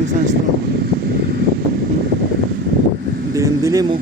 ng sandstorm. Dilim-dilim mo.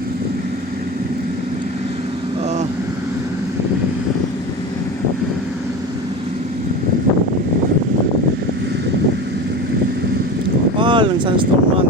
Ang sandstorm man,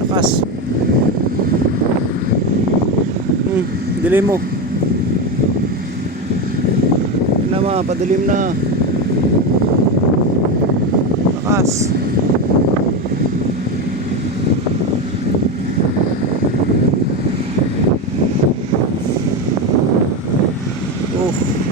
lakas. Dilim mo. Yun na padilim na. Lakas.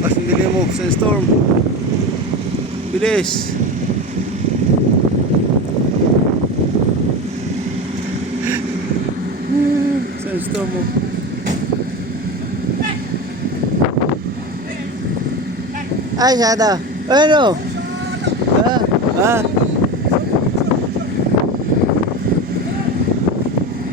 Lakas yung dilim mo, sandstorm. Bilis. Sandstorm mo. Ay, sada. Ano?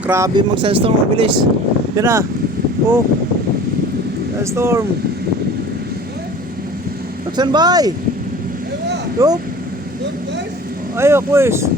Grabe mag-sandstorm, mabilis. Yan na. Sandstorm. Naksan bay? Yup. Ayo, quiz.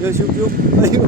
Ya, yup. Ayo.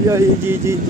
Ya, ji.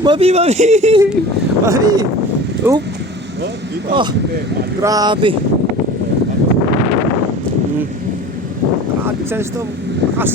Babi. Grabe. Grabe sandstorm. Lakas.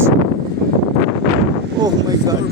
Oh my God.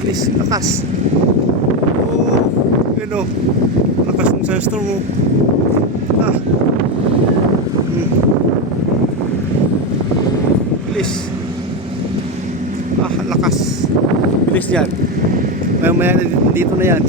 Bilis, lakas. Lakas ng sandstorm. Bilis. Lakas. Bilis yan. Maya dito na yan.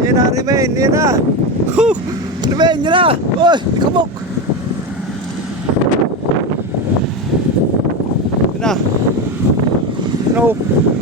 Yan na, remain. Yan na. Remain, yan na. Oy, ikabok. Yan na. No.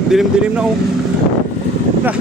Dilim na. Na.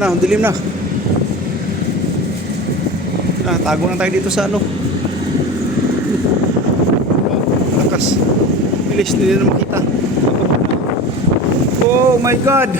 Na, dilim na. Tago na tayo dito sa ano. Lakas. Bilis, hindi na makita. Oh my God.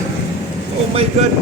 Oh my God.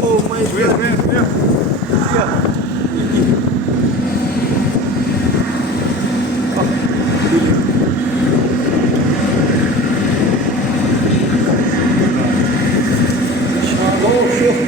Oh my God. Yeah.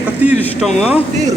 Katir stang, ha? Katir.